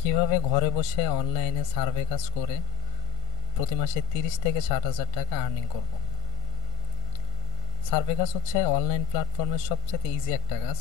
কিভাবে ঘরে বসে অনলাইনে সার্ভে কাজ করে প্রতি মাসে 30 থেকে 60,000 টাকা আর্নিং করব। সার্ভে কাজ হচ্ছে অনলাইন প্ল্যাটফর্মের সবচেয়ে ইজি একটা কাজ,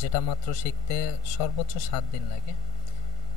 যেটা মাত্র শিখতে সর্বোচ্চ 7 দিন লাগে।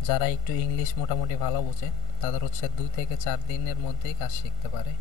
যারা একটু ইংলিশ মোটামুটি ভালো বোঝে তাদের হচ্ছে 2 থেকে 4 দিনের মধ্যেই কাজ শিখতে পারে।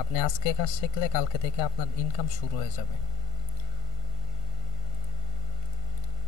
আপনি আজকে কাজ শিখলে কালকে থেকে আপনার ইনকাম শুরু হয়ে যাবে।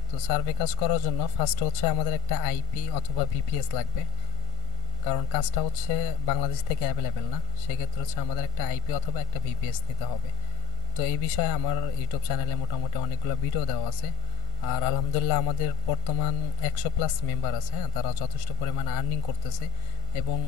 তো সার্ভে কাজ করার জন্য ফার্স্ট হচ্ছে আমাদের একটা আইপি অথবা ভিপিএস লাগবে, কারণ কাজটা হচ্ছে বাংলাদেশ থেকে অ্যাভেলেবেল না। সেক্ষেত্রে হচ্ছে আমাদের একটা আইপি অথবা একটা ভিপিএস নিতে হবে। তো এই বিষয়ে আমার ইউটিউব চ্যানেলে মোটামুটি অনেকগুলো ভিডিও দেওয়া আছে, আর আলহামদুলিল্লাহ আমাদের বর্তমান 100+ মেম্বার আছে। তারা যথেষ্ট পরিমাণে আর্নিং করতেছে এবং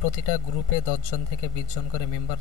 প্রতিটা গ্রুপে 10 জন থেকে 20 জন করে মেম্বার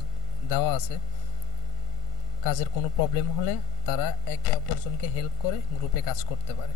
দেওয়া আছে। কাজের কোনো প্রবলেম হলে তারা একে অপরজনকে হেল্প করে গ্রুপে কাজ করতে পারে।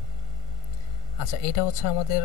আচ্ছা, এটা হচ্ছে আমাদের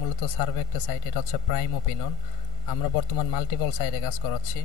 মূলত সার্ভে একটা সাইট, এটা হচ্ছে প্রাইম ওপিনিয়ন। আমরা বর্তমান মাল্টিপল সাইটে কাজ করাচ্ছি,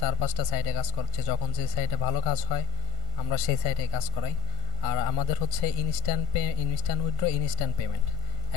4-5টা সাইটে কাজ করছি। যখন যে সাইটে ভালো কাজ হয় আমরা সেই সাইটে কাজ করাই। আর আমাদের হচ্ছে ইনস্ট্যান্ট উইথড্র, ইনস্ট্যান্ট পেমেন্ট।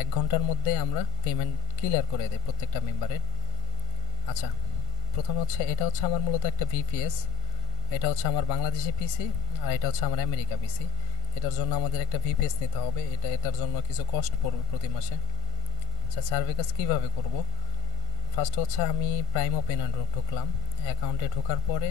1 ঘন্টার মধ্যে আমরা পেমেন্ট ক্লিয়ার করে দিই প্রত্যেকটা মেম্বারের। আচ্ছা, প্রথমে হচ্ছে এটা হচ্ছে আমার মূলত একটা ভিপিএস। এটা হচ্ছে আমার বাংলাদেশি পিসি আর এটা হচ্ছে আমার আমেরিকা পিসি। এটার জন্য আমাদের একটা ভিপিএস নিতে হবে। এটার জন্য কিছু কস্ট পড়বে প্রতি মাসে। আচ্ছা, সার্ভে কাজ কীভাবে করব? ফার্স্ট হচ্ছে আমি প্রাইম ওপেনার ঢুকলাম। অ্যাকাউন্টে ঢোকার পরে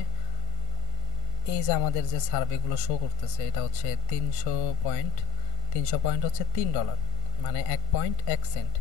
এই যে আমাদের যে সার্ভেগুলো শো করতেছে, এটা হচ্ছে 300 পয়েন্ট হচ্ছে $3, মানে 1.1 সেন্ট।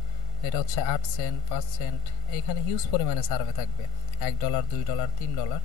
এটা হচ্ছে 8 সেন্ট, 5 সেন্ট। এইখানে হিউজ পরিমাণে সার্ভে থাকবে, $1, $2, $3।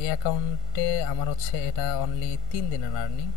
এই অ্যাকাউন্টে আমার হচ্ছে এটা অনলি 3 দিনের আর্নিং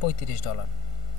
$35।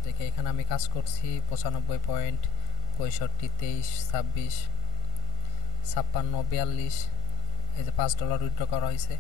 দেখে এখানে আমি কাজ করছি 95 পয়েন্ট, 65, 23, 26, 56, 42। এই যে $5 উইথড্র করা হয়েছে।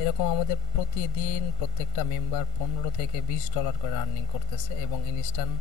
এরকম আমাদের প্রতিদিন প্রত্যেকটা মেম্বার $15 থেকে $20 করে আর্নিং করতেছে এবং ইনস্ট্যান্ট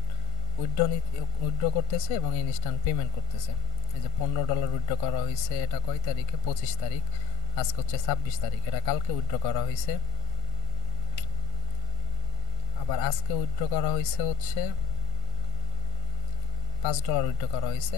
উইথড্র করতেছে এবং ইনস্ট্যান্ট পেমেন্ট করতেছে। এই যে $15 উইথড্র করা হয়েছে, এটা কয় তারিখে? 25 তারিখ। আজকে হচ্ছে 26 তারিখ। এটা কালকে উইথড্র করা হয়েছে। আবার আজকে উইথড্র করা হয়েছে হচ্ছে $5 উইথড্র করা হয়েছে।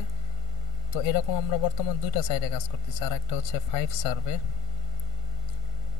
তো এরকম আমরা বর্তমান 2টা সাইডে কাজ করতেছি। আর একটা হচ্ছে 5 সার্ভে।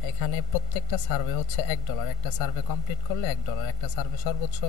এখানে প্রত্যেকটা সার্ভে হচ্ছে $1। একটা সার্ভে কমপ্লিট করলে $1। একটা সার্ভে সর্বোচ্চ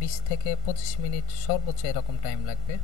20 থেকে 25 মিনিট সর্বোচ্চ এরকম টাইম লাগবে।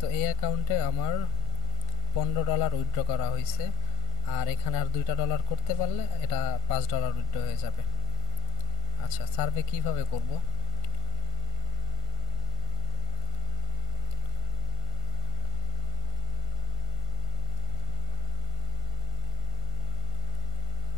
তো এই অ্যাকাউন্টে আমার $15 উইথড্র করা হয়েছে। আর এখানে আর $2 করতে পারলে এটা $5 উইথড্র হয়ে যাবে। আচ্ছা, সার্ভে কিভাবে করব?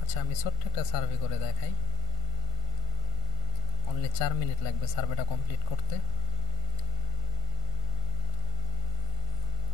আচ্ছা, আমি ছোট্ট একটা সার্ভে করে দেখাই। অনলি 4 মিনিট লাগবে সার্ভেটা কমপ্লিট করতে।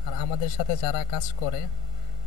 আর আমাদের সাথে যারা কাজ করে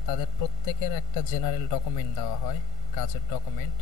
তাদের প্রত্যেকের একটা জেনারেল ডকুমেন্ট দেওয়া হয়, কাজের ডকুমেন্ট।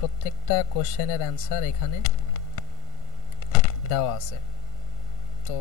প্রত্যেকটা কোশ্চেনের অ্যান্সার এখানে দেওয়া আছে। তো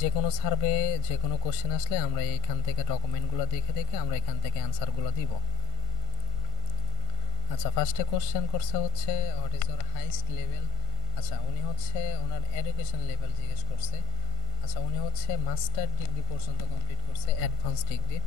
যে কোনো সার্ভে, যে কোনো কোশ্চেন আসলে আমরা এইখান থেকে ডকুমেন্টগুলো দেখে দেখে আমরা এখান থেকে অ্যান্সারগুলো দিব। আচ্ছা, ফার্স্টে কোশ্চেন করছে হচ্ছে what is your highest level. আচ্ছা, উনি হচ্ছে ওনার এডুকেশন লেভেল জিজ্ঞেস করছে। আচ্ছা, উনি হচ্ছে মাস্টার ডিগ্রি পর্যন্ত কমপ্লিট করছে, অ্যাডভান্স ডিগ্রি।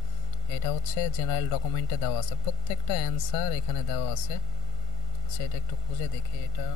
এটা হচ্ছে জেনারেল ডকুমেন্টে দেওয়া আছে, প্রত্যেকটা অ্যান্সার এখানে দেওয়া আছে। আচ্ছা, এটা একটু খুঁজে দেখি। এটা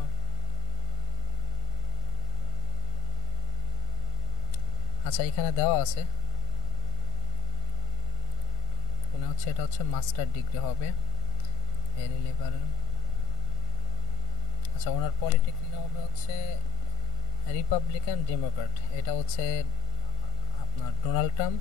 আচ্ছা, এখানে দেওয়া আছে উনি হচ্ছে এটা হচ্ছে মাস্টার ডিগ্রি হবে এনি লেভেল। আচ্ছা, ওনার পলিটিক্যাল হবে হচ্ছে রিপাবলিকান ডেমোক্র্যাট। এটা হচ্ছে আপনার ডোনাল্ড ট্রাম্প,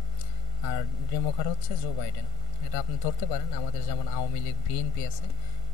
আর ডেমোক্র্যাট হচ্ছে জো বাইডেন। এটা আপনি ধরতে পারেন আমাদের যেমন আওয়ামী লীগ, বিএনপি আছে,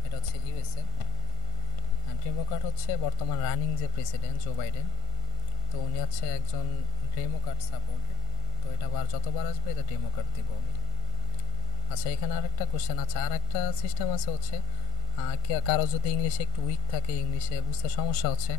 এটা হচ্ছে ইউএসএ। আর ডেমোক্র্যাট হচ্ছে বর্তমান রানিং যে প্রেসিডেন্ট জো বাইডেন। তো উনি হচ্ছে একজন ডেমোক্র্যাট সাপোর্টেড। তো এটা যতবার আসবে এটা ডেমোক্র্যাট দিব উনি। আচ্ছা, এখানে আরেকটা কোশ্চেন। আচ্ছা, আর একটা সিস্টেম আছে হচ্ছে কারো যদি ইংলিশে একটু উইক থাকে, ইংলিশে বুঝতে সমস্যা হচ্ছে,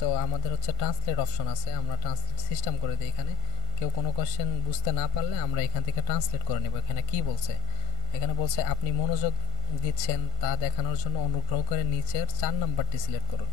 তো আমাদের হচ্ছে ট্রান্সলেট অপশন আছে। আমরা ট্রান্সলেট সিস্টেম করে দিই এখানে। কেউ কোনো কোশ্চেন বুঝতে না পারলে আমরা এখান থেকে ট্রান্সলেট করে নেব। এখানে কি বলছে? এখানে বলছে আপনি মনোযোগ দিচ্ছেন তা দেখানোর জন্য অনুগ্রহ করে নিচের 4 নাম্বারটি সিলেক্ট করুন।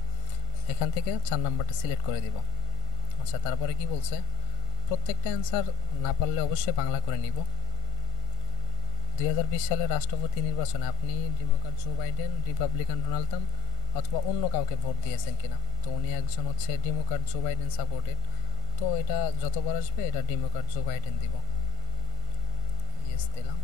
এখান থেকে 4 নাম্বারটা সিলেক্ট করে দিব। আচ্ছা, তারপরে কি বলছে, প্রত্যেকটা অ্যান্সার না পারলে অবশ্যই বাংলা করে নিব। 2020 সালের রাষ্ট্রপতি নির্বাচনে আপনি Democrat Joe Biden, Republican Donald Trump অথবা অন্য কাউকে ভোট দিয়েছেন কিনা। তো উনি একজন হচ্ছে ডেমোক্র্যাট জো বাইডেন সাপোর্টেড, তো এটা যতবার আসবে এটা ডেমোক্র্যাট জো বাইডেন দিব। ইয়েস দিলাম,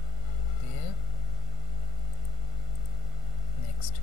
দিয়ে নেক্সট।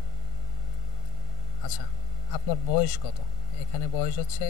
আচ্ছা, আপনার বয়স কত? এখানে বয়স হচ্ছে,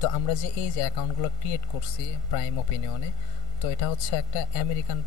তো আমরা যে এই যে অ্যাকাউন্টগুলো ক্রিয়েট করছি প্রাইম ওপিনিয়নে, তো এটা হচ্ছে একটা আমেরিকান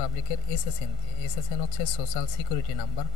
পাবলিকের এসএসএন দিয়ে। এসএসএন হচ্ছে সোশ্যাল সিকিউরিটি নাম্বার,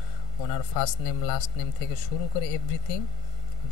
ওনার ফার্স্ট নেম লাস্ট নেম থেকে শুরু করে এভরিথিং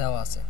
দেওয়া আছে।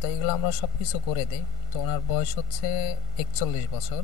তো এগুলো আমরা সব কিছু করে দিই। তো ওনার বয়স হচ্ছে 41 বছর,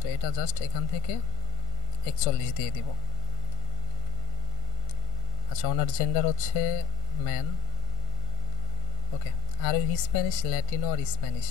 তো এটা জাস্ট এখান থেকে 41 দিয়ে দিব। আচ্ছা, ওনার জেন্ডার হচ্ছে ম্যান। ওকে, আর হিসপ্যানিশ, ল্যাটিনো আর স্প্যানিশ।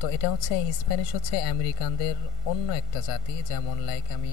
তো এটা হচ্ছে স্প্যানিশ হচ্ছে আমেরিকানদের অন্য একটা জাতি, যেমন লাইক আমি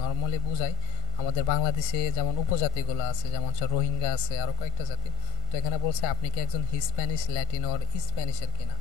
নর্মালি বুঝাই, আমাদের বাংলাদেশে যেমন উপজাতিগুলো আছে, যেমন হচ্ছে রোহিঙ্গা আছে, আরও কয়েকটা জাতি। তো এখানে বলছে আপনি কি একজন হিসপ্যানিশ, ল্যাটিনো আর স্প্যানিশের কিনা।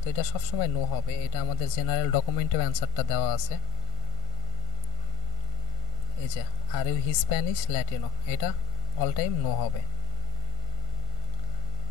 তো এটা সবসময় নো হবে, এটা আমাদের জেনারেল ডকুমেন্টেও অ্যান্সারটা দেওয়া আছে। এই যে আর হিসপ্যানিশ, ল্যাটিনো, এটা অল টাইম নো হবে।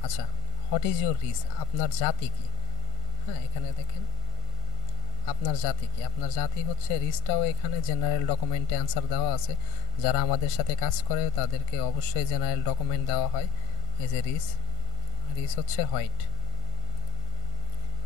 আচ্ছা, হোয়াট ইজ ইউর রিস, আপনার জাতি কি। হ্যাঁ, এখানে দেখেন আপনার জাতি কি। আপনার জাতি হচ্ছে রিসটাও এখানে জেনারেল ডকুমেন্টে অ্যান্সার দেওয়া আছে। যারা আমাদের সাথে কাজ করে তাদেরকে অবশ্যই জেনারেল ডকুমেন্ট দেওয়া হয়। এই যে রিস হচ্ছে হোয়াইট,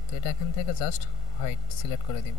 তো এটা এখান থেকে জাস্ট হোয়াইট সিলেক্ট করে দিব।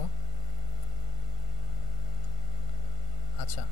আচ্ছা,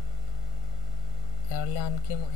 ইয়ারলি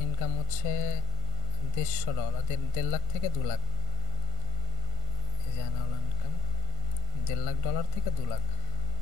ইনকাম হচ্ছে $150, 1.5 লাখ থেকে 2 লাখ। এই যে অ্যানুয়াল ইনকাম $1.5 লাখ থেকে 2 লাখ।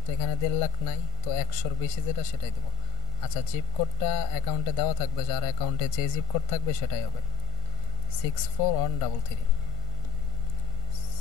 তো এখানে 1.5 লাখ নাই, তো 100-র বেশি যেটা সেটাই দেবো। আচ্ছা, জিপ কোডটা অ্যাকাউন্টে দেওয়া থাকবে, যার অ্যাকাউন্টে যে জিপ কোড থাকবে সেটাই হবে। 641333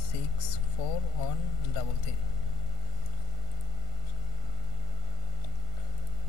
641333।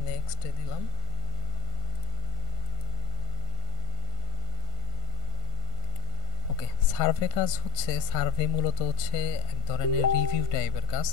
নেক্সট দিলাম। ওকে, সার্ভে কাজ হচ্ছে, সার্ভে মূলত হচ্ছে এক ধরনের রিভিউ টাইপের কাজ।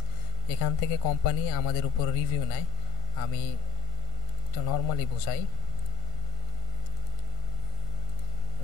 এখান থেকে কোম্পানি আমাদের উপর রিভিউ নেয়। আমি এটা নর্মালি বোঝাই,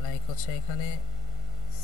লাইক হচ্ছে এখানে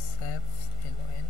স্যাপ এলওএন,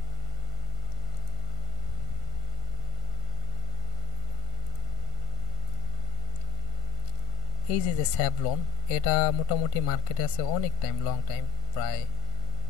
এই যে স্যাভলন, এটা মোটামুটি মার্কেটে আছে অনেক টাইম, লং টাইম, প্রায়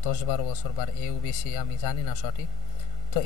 10-12 বছর বা এও বেশি, আমি জানি না সঠিক। তো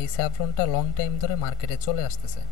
এই স্যাভলনটা লং টাইম ধরে মার্কেটে চলে আসতেছে,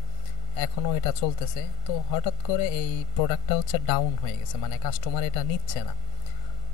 এখনও এটা চলতেছে। তো হঠাৎ করে এই প্রোডাক্টটা হচ্ছে ডাউন হয়ে গেছে, মানে কাস্টমার এটা নিচ্ছে না।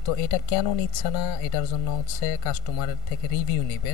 তো এটা কেন নিচ্ছে না, এটার জন্য হচ্ছে কাস্টমারের থেকে রিভিউ নিবে,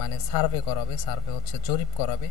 মানে সার্ভে করাবে, সার্ভে হচ্ছে জরিপ করাবে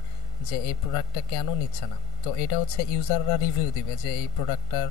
যে এই প্রোডাক্টটা কেন নিচ্ছে না। তো এটা হচ্ছে ইউজাররা রিভিউ দিবে যে এই প্রোডাক্টটার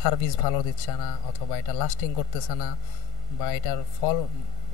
সার্ভিস ভালো দিচ্ছে না, অথবা এটা লাস্টিং করতেছে না, বা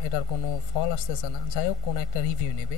এটার কোনো ফল আসতেছে না, যাই হোক কোনো একটা রিভিউ নেবে।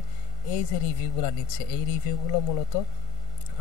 এই যে রিভিউগুলো নিচ্ছে, এই রিভিউগুলো মূলত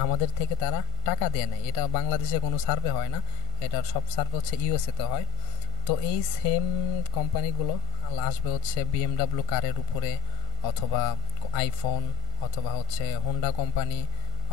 আমাদের থেকে তারা টাকা দেয় নেয়। এটা বাংলাদেশে কোনো সার্ভে হয় না, এটার সব সার্ভে হচ্ছে ইউএসএতে হয়। তো এই সেম কোম্পানিগুলো আসবে হচ্ছে বিএমডাব্লিউ কারের উপরে, অথবা আইফোন, অথবা হচ্ছে হোন্ডা কোম্পানি,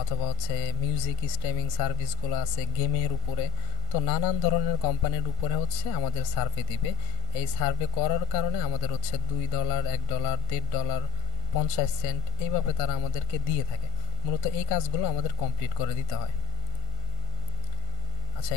অথবা হচ্ছে মিউজিক স্ট্রিমিং সার্ভিসগুলো আছে গেমের উপরে। তো নানান ধরনের কোম্পানির উপরে হচ্ছে আমাদের সার্ভে দিবে। এই সার্ভে করার কারণে আমাদের হচ্ছে $2, $1, $1.5, 50 সেন্ট, এইভাবে তারা আমাদেরকে দিয়ে থাকে। মূলত এই কাজগুলো আমাদের কমপ্লিট করে দিতে হয়। আচ্ছা,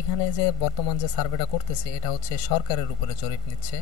এখানে যে বর্তমান যে সার্ভেটা করতেছে এটা হচ্ছে সরকারের উপরে জরিপ নিচ্ছে,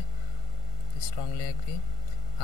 স্ট্রংলি এগ্রি।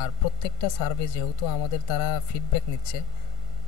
আর প্রত্যেকটা সার্ভে যেহেতু আমাদের তারা ফিডব্যাক নিচ্ছে,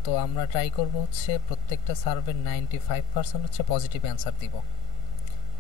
তো আমরা ট্রাই করব হচ্ছে প্রত্যেকটা সার্ভের 95% হচ্ছে পজিটিভ অ্যান্সার দিব,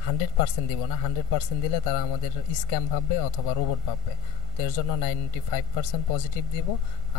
100% দিব না। 100% দিলে তারা আমাদের স্ক্যাম ভাববে অথবা রোবট ভাববে। তো এর জন্য 95% পজিটিভ দিব,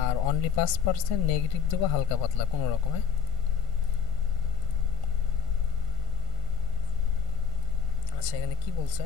আর অনলি 5% নেগেটিভ দেবো, হালকা পাতলা কোনো রকমে। আচ্ছা, এখানে কি বলছে,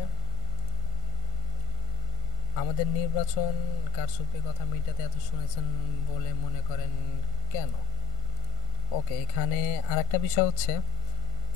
আমাদের নির্বাচন কারচুপির কথা মিটাতে এত শুনেছেন বলে মনে করেন কেন। ওকে, এখানে আরেকটা বিষয় হচ্ছে,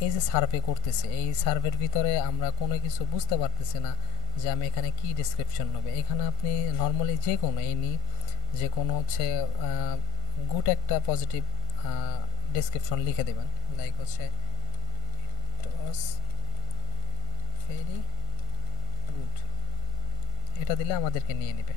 এই যে সার্ভে করতেছে, এই সার্ভের ভিতরে আমরা কোনো কিছু বুঝতে পারতেছি না যে আমি এখানে কি ডেসক্রিপশন নেবে। এখানে আপনি নর্মালি যে কোনো যে কোনো হচ্ছে গুড একটা পজিটিভ ডেসক্রিপশন লিখে দেবেন, লাইক হচ্ছে ইট ওয়াজ ভেরি গুড, এটা দিলে আমাদেরকে নিয়ে নেবে।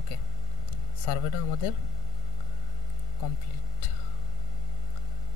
ওকে, সার্ভেটা আমাদের কমপ্লিট।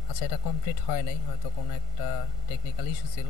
আচ্ছা, এটা কমপ্লিট হয় নাই, হয়তো কোনো একটা টেকনিক্যাল ইস্যু ছিল,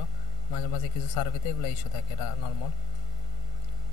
মাঝে মাঝে কিছু সার্ভেতে এগুলো ইস্যু থাকে, এটা নর্মাল।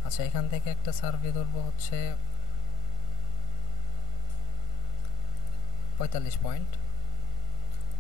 আচ্ছা, এখান থেকে একটা সার্ভে ধরবো হচ্ছে 45 পয়েন্ট,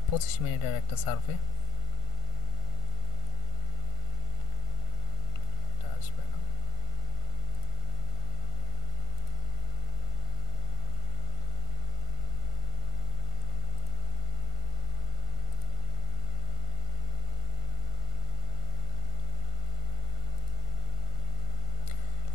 25 মিনিটের একটা সার্ভে। আসবে না,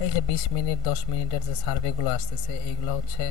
এই যে 20 মিনিট 10 মিনিটের যে সার্ভেগুলো আসতেছে, এইগুলো হচ্ছে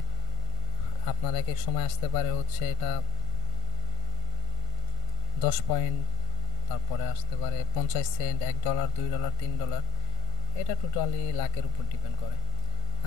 আপনার এক এক সময় আসতে পারে হচ্ছে এটা 10 পয়েন্ট, তারপরে আসতে পারে 50 সেন্ট, $1, $2, $3, এটা টোটালি লাখের উপর ডিপেন্ড করে।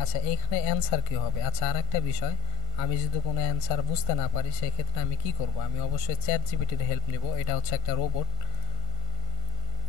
আচ্ছা, এইখানে অ্যান্সার কী হবে? আচ্ছা, আর একটা বিষয়, আমি যদি কোনো অ্যান্সার বুঝতে না পারি সেক্ষেত্রে আমি কি করব? আমি অবশ্যই চ্যাটজিপিটির হেল্প নিব। এটা হচ্ছে একটা রোবট,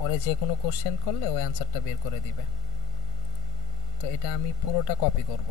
ওরে যে কোনো কোশ্চেন করলে ও অ্যান্সারটা বের করে দিবে। তো এটা আমি পুরোটা কপি করব,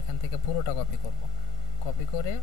এখান থেকে পুরোটা কপি করে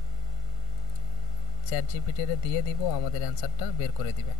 চ্যাটজিপিটিরে দিয়ে দিব, আমাদের অ্যান্সারটা বের করে দিবে।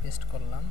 পেস্ট করলাম,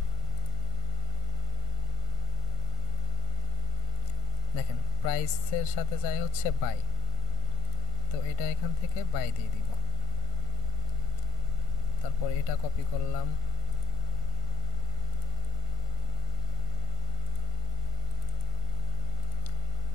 দেখেন প্রাইসের সাথে যায় হচ্ছে বাই, তো এটা এখান থেকে বাই দিয়ে দিব। তারপর এটা কপি করলাম,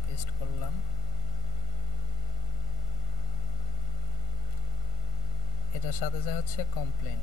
পেস্ট করলাম, এটার সাথে যায় হচ্ছে কমপ্লেন,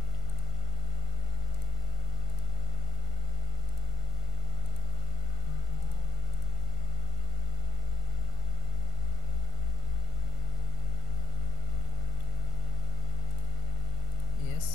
ইয়েস।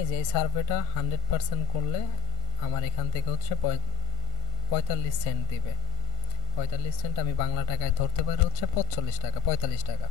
এই যে এই সার্ভেটা 100% করলে আমার এখান থেকে হচ্ছে 45 সেন্ট দিবে। 45 সেন্ট আমি বাংলা টাকায় ধরতে পারি হচ্ছে 45 টাকা, 45 টাকা।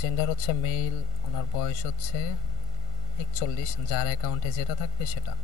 জেন্ডার হচ্ছে মেল, ওনার বয়স হচ্ছে 41, যার অ্যাকাউন্টে যেটা থাকবে সেটা।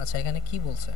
আচ্ছা, এখানে কি বলছে?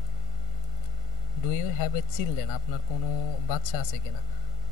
Do you have a children, আপনার কোনো বাচ্চা আছে কিনা?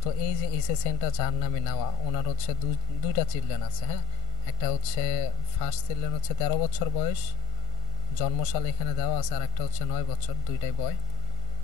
তো এই যে এসএসএনটা যার নামে নেওয়া, ওনার হচ্ছে দুইটা চিলড্রেন আছে। হ্যাঁ, একটা হচ্ছে ফার্স্ট চিলড্রেন হচ্ছে 13 বছর বয়স, জন্মসাল এখানে দেওয়া আছে, আর একটা হচ্ছে 9 বছর, দুইটাই বয়।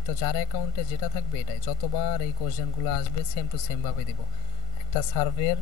তো যার অ্যাকাউন্টে যেটা থাকবে এটাই, যতবার এই কোশ্চেনগুলো আসবে সেম টু সেম ভাবে দিব। একটা সার্ভের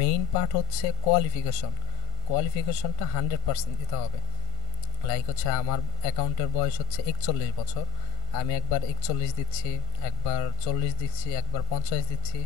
মেইন পার্ট হচ্ছে কোয়ালিফিকেশনটা 100% দিতে হবে। লাইক হচ্ছে আমার অ্যাকাউন্টের বয়স হচ্ছে 41 বছর, আমি একবার 41 দিচ্ছি, একবার 40 দিচ্ছি, একবার 50 দিচ্ছি,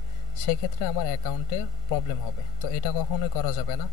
সেক্ষেত্রে আমার অ্যাকাউন্টে প্রবলেম হবে। তো এটা কখনোই করা যাবে না।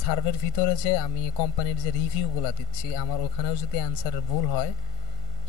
সার্ভের ভিতরে যে আমি কোম্পানির যে রিভিউগুলো দিচ্ছি, আমার ওখানেও যদি অ্যান্সারের ভুল হয়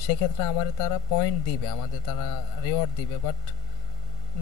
সেক্ষেত্রে আমার তারা পয়েন্ট দিবে, আমাদের তারা রিওয়ার্ড দিবে, বাট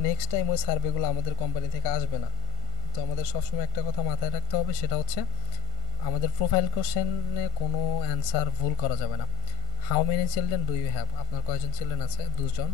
নেক্সট টাইম ওই সার্ভেগুলো আমাদের কোম্পানি থেকে আসবে না। তো আমাদের সবসময় একটা কথা মাথায় রাখতে হবে, সেটা হচ্ছে আমাদের প্রোফাইল কোশ্চেনে কোনো অ্যান্সার ভুল করা যাবে না। How many children do you have, আপনার কয়জন চিলড্রেন আছে? 2 জন।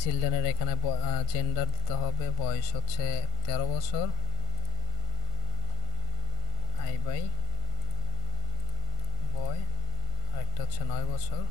চিলড্রেনের এখানে জেন্ডার দিতে হবে, বয়স হচ্ছে 13 বছর, আই বাই বয়, আর একটা হচ্ছে 9 বছর।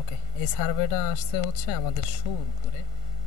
ওকে, এই সার্ভেটা আসছে হচ্ছে আমাদের শুর উপরে,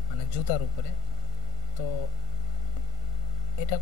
মানে জুতার উপরে। তো এটা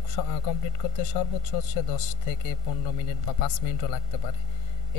কমপ্লিট করতে সর্বোচ্চ হচ্ছে 10 থেকে 15 মিনিট বা 5 মিনিটও লাগতে পারে।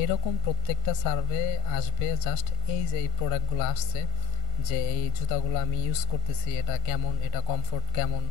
এইরকম প্রত্যেকটা সার্ভে আসবে। জাস্ট এই যে এই প্রোডাক্টগুলো আসছে, যে এই জুতাগুলো আমি ইউজ করতেছি, এটা কেমন, এটা কমফোর্ট কেমন,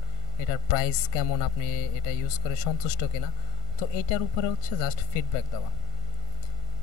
এটার প্রাইস কেমন, আপনি এটা ইউজ করে সন্তুষ্ট কিনা, তো এইটার উপরে হচ্ছে জাস্ট ফিডব্যাক দেওয়া।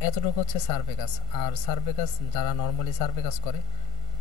এতটুকু হচ্ছে সার্ভে কাজ। আর সার্ভে কাজ যারা নর্মালি সার্ভে কাজ করে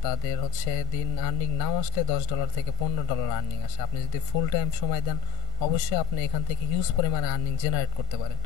তাদের হচ্ছে দিন আর্নিং নাও আসলে $10 থেকে $15 আর্নিং আসে। আপনি যদি ফুল টাইম সময় দেন অবশ্যই আপনি এখান থেকে হিউজ পরিমাণে আর্নিং জেনারেট করতে পারেন।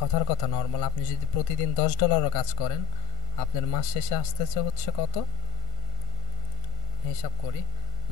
কথার কথা, নর্মাল আপনি যদি প্রতিদিন $10ও কাজ করেন আপনার মাস শেষে আসতেছে হচ্ছে কত, হিসাব করি,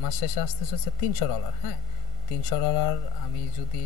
মাস শেষে আসতেছে হচ্ছে $300। হ্যাঁ, $300 আমি যদি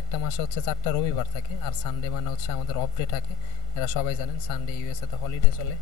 একটা মাসে হচ্ছে 4টা রবিবার থাকে আর সানডে মানে হচ্ছে আমাদের অফ ডে থাকে। এরা সবাই জানেন সানডে ইউএসএতে হলিডে চলে।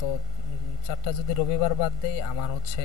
তো 4টা যদি রবিবার বাদ দেই আমার হচ্ছে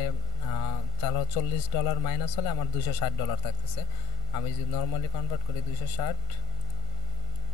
তাহলে $40 মাইনাস হলে আমার $260 থাকতেছে। আমি যদি নর্মালি কনভার্ট করি 260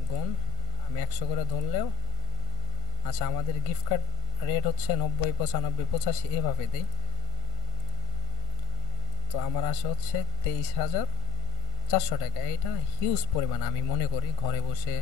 গুণ আমি 100 করে ধরলেও, আচ্ছা আমাদের গিফট কার্ড রেট হচ্ছে 90, 95, 85 এভাবে দেই। তো আমার আসে হচ্ছে 23,400 টাকা। এটা হিউজ পরিমাণ। আমি মনে করি ঘরে বসে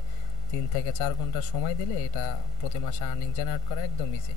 3 থেকে 4 ঘন্টা সময় দিলে এটা প্রতি মাসে আর্নিং জেনারেট করা একদম ইজি।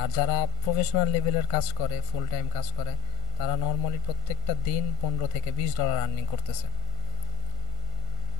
আর যারা প্রফেশনাল লেভেলের কাজ করে, ফুল টাইম কাজ করে, তারা নর্মালি প্রত্যেকটা দিন $15 থেকে $20 আর্নিং করতেছে।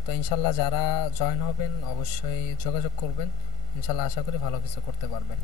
তো ইনশাল্লাহ যারা জয়েন হবেন অবশ্যই যোগাযোগ করবেন, ইনশাল্লাহ আশা করি ভালো কিছু করতে পারবেন।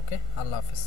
ওকে, আল্লাহ হাফিজ।